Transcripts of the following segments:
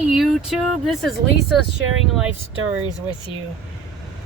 YouTube, this is Lisa sharing life stories with you.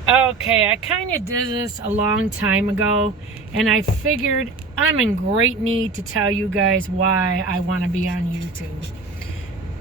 Okay, I kind of did this a long time ago, and I figured I'm in great need to tell you guys why I want to be on YouTube.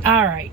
Alright,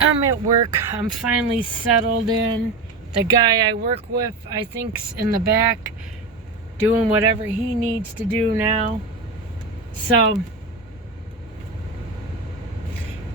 I'm at work, I'm finally settled in. The guy I work with, I think's in the back, doing whatever he needs to do now. So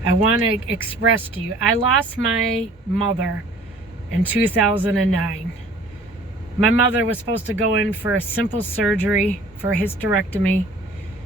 I want to express to you, I lost my mother in 2009. My mother was supposed to go in for a simple surgery for a hysterectomy.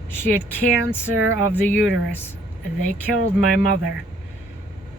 She had cancer of the uterus. They killed my mother.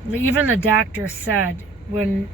Even the doctor said when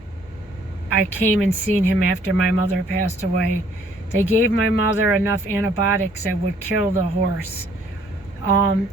I came and seen him after my mother passed away, they gave my mother enough antibiotics that would kill the horse.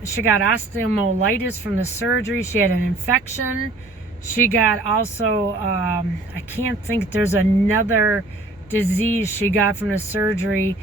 She got osteomyelitis from the surgery. She had an infection. She got also, I can't think, there's another disease she got from the surgery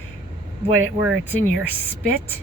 where it's in your spit.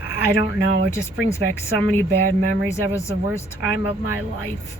I don't know. It just brings back so many bad memories. That was the worst time of my life.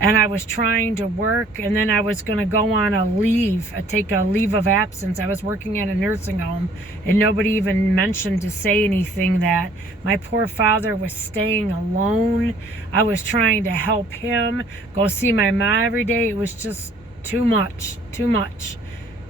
And I was trying to work, and then I was going to go on a leave, take a leave of absence. I was working at a nursing home, and nobody even mentioned to say anything that my poor father was staying alone. I was trying to help him, go see my mom every day. It was just too much.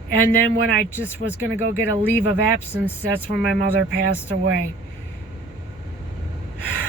And then when I just was going to go get a leave of absence, that's when my mother passed away.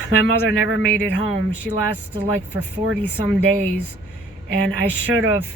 My mother never made it home. She lasted like for 40 some days, and I should have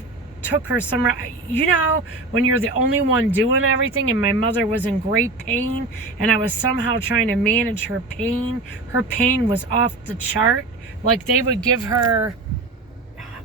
took her somewhere. You know, when you're the only one doing everything, and my mother was in great pain, and I was somehow trying to manage her pain. Her pain was off the chart. Like they would give her,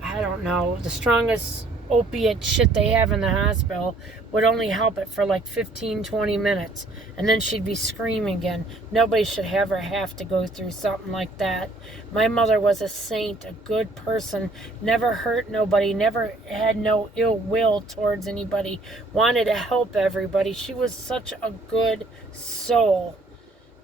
I don't know, the strongest opiate shit they have in the hospital would only help it for like 15-20 minutes, and then she'd be screaming again. Nobody should ever have to go through something like that. My mother was a saint, a good person, never hurt nobody, never had no ill will towards anybody, wanted to help everybody. She was such a good soul,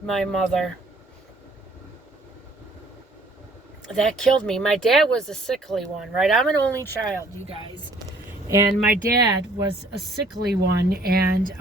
my mother. That killed me. My dad was a sickly one, right? I'm an only child, you guys. And my dad was a sickly one, and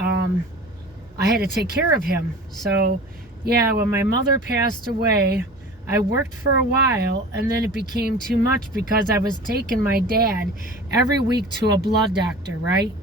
I had to take care of him. So, yeah, when my mother passed away, I worked for a while, and then it became too much because I was taking my dad every week to a blood doctor, right?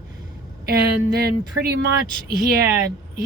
And then pretty much he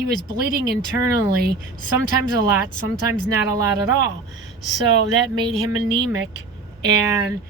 was bleeding internally, sometimes a lot, sometimes not a lot at all. So that made him anemic, and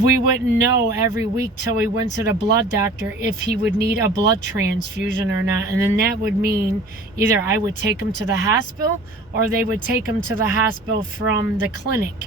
we wouldn't know every week till we went to the blood doctor if he would need a blood transfusion or not. And then that would mean either I would take him to the hospital, or they would take him to the hospital from the clinic.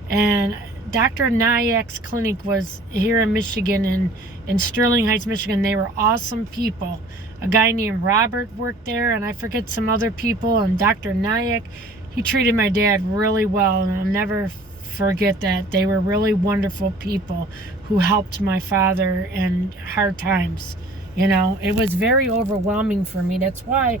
And Dr. Nayak's clinic was here in Michigan, in Sterling Heights, Michigan. They were awesome people. A guy named Robert worked there, and I forget some other people. And Dr. Nayak, he treated my dad really well, and I'll never forget that. They were really wonderful people who helped my father in hard times. You know, it was very overwhelming for me. That's why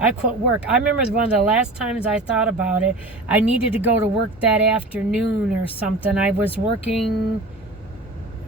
I quit work. I remember one of the last times I thought about it, I needed to go to work that afternoon or something. I was working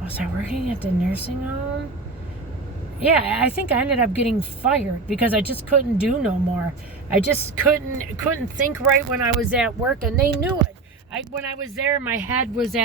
at the nursing home? Yeah, I think I ended up getting fired because I just couldn't do no more. I just couldn't think right when I was at work, and they knew it. When I was there, my head was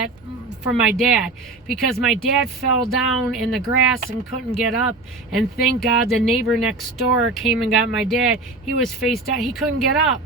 for my dad, because my dad fell down in the grass and couldn't get up, and thank God the neighbor next door came and got my dad. He was face down. He couldn't get up.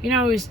You know, he was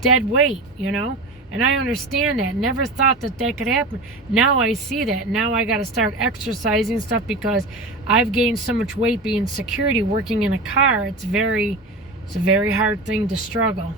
dead weight, you know. And I understand that. Never thought that could happen. Now I see that. Now I got to start exercising stuff because I've gained so much weight being security, working in a car. It's a very hard thing to struggle.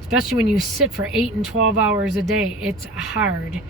Especially when you sit for 8 and 12 hours a day. It's hard.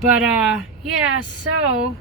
But, yeah, so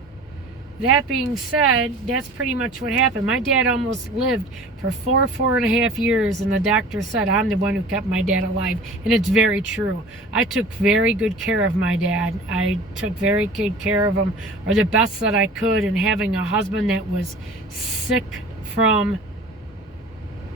that being said, that's pretty much what happened. My dad almost lived for 4.5 years, and the doctor said I'm the one who kept my dad alive. And it's very true. I took very good care of my dad. I took very good care of him, or the best that I could, and having a husband that was sick from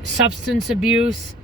substance abuse,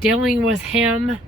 dealing with him,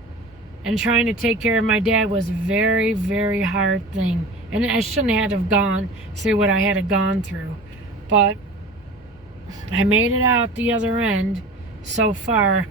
and trying to take care of my dad was a very, very hard thing. And I shouldn't have gone through what I had gone through. But I made it out the other end so far.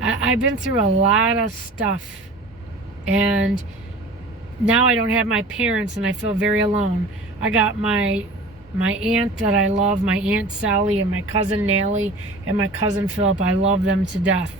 I've been through a lot of stuff. And now I don't have my parents and I feel very alone. I got my aunt that I love, my Aunt Sally, and my cousin Nellie and my cousin Philip. I love them to death.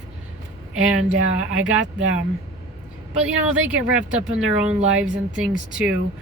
And I got them. But, they get wrapped up in their own lives and things too.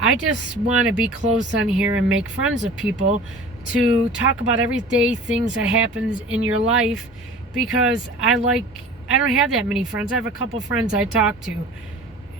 I just want to be close on here and make friends with people to talk about everyday things that happens in your life, because I don't have that many friends. I have a couple friends I talk to.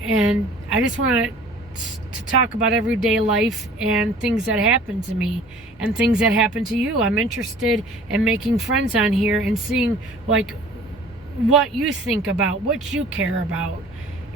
And I just want to talk about everyday life and things that happen to me and things that happen to you. I'm interested in making friends on here and seeing what you think about, what you care about.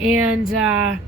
And that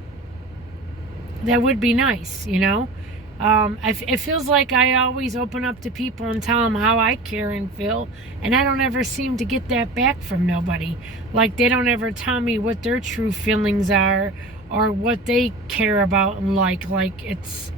would be nice, It feels like I always open up to people and tell them how I care and feel, and I don't ever seem to get that back from nobody. Like, they don't ever tell me what their true feelings are or what they care about and like it's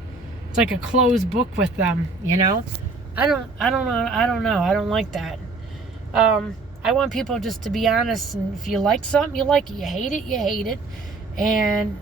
like a closed book with them, I don't know. I don't like that. I want people just to be honest, and if you like something, you like it. You hate it, you hate it. And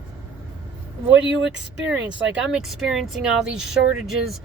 what do you experience? Like, I'm experiencing all these shortages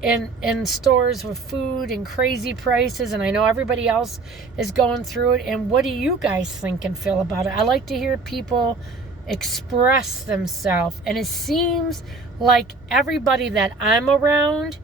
in stores with food and crazy prices, and I know everybody else is going through it. And what do you guys think and feel about it? I like to hear people express themselves, and it seems like everybody that I'm around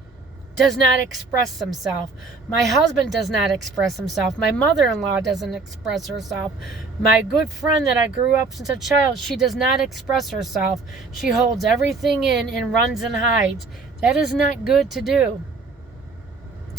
does not express themselves. My husband does not express himself. My mother-in-law doesn't express herself. My good friend that I grew up since a child, she does not express herself. She holds everything in and runs and hides. That is not good to do.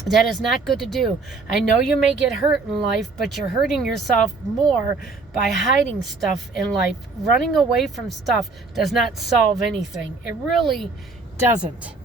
That is not good to do. I know you may get hurt in life, but you're hurting yourself more by hiding stuff in life. Running away from stuff does not solve anything. It really doesn't.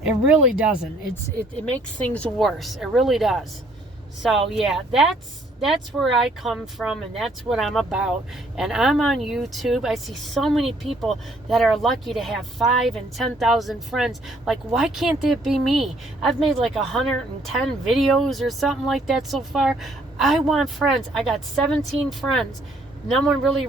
It really doesn't. It makes things worse. It really does. So yeah, that's where I come from, and that's what I'm about. And I'm on YouTube. I see so many people that are lucky to have 5 and 10,000 friends. Like, why can't it be me? I've made 110 videos or something like that so far. I want friends. I got 17 friends. No one really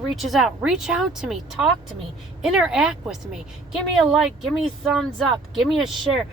reaches out. Reach out to me. Talk to me. Interact with me. Give me a like. Give me a thumbs up. Give me a share.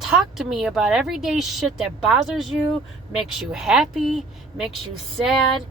Talk to me about everyday shit that bothers you, makes you happy, makes you sad.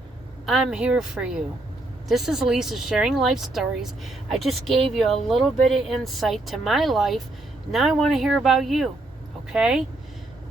I'm here for you. This is Lisa sharing life stories. I just gave you a little bit of insight to my life. Now I want to hear about you. Okay?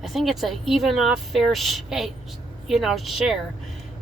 I think it's an even off fair share.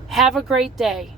Have a great day.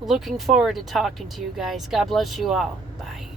Looking forward to talking to you guys. God bless you all. Bye.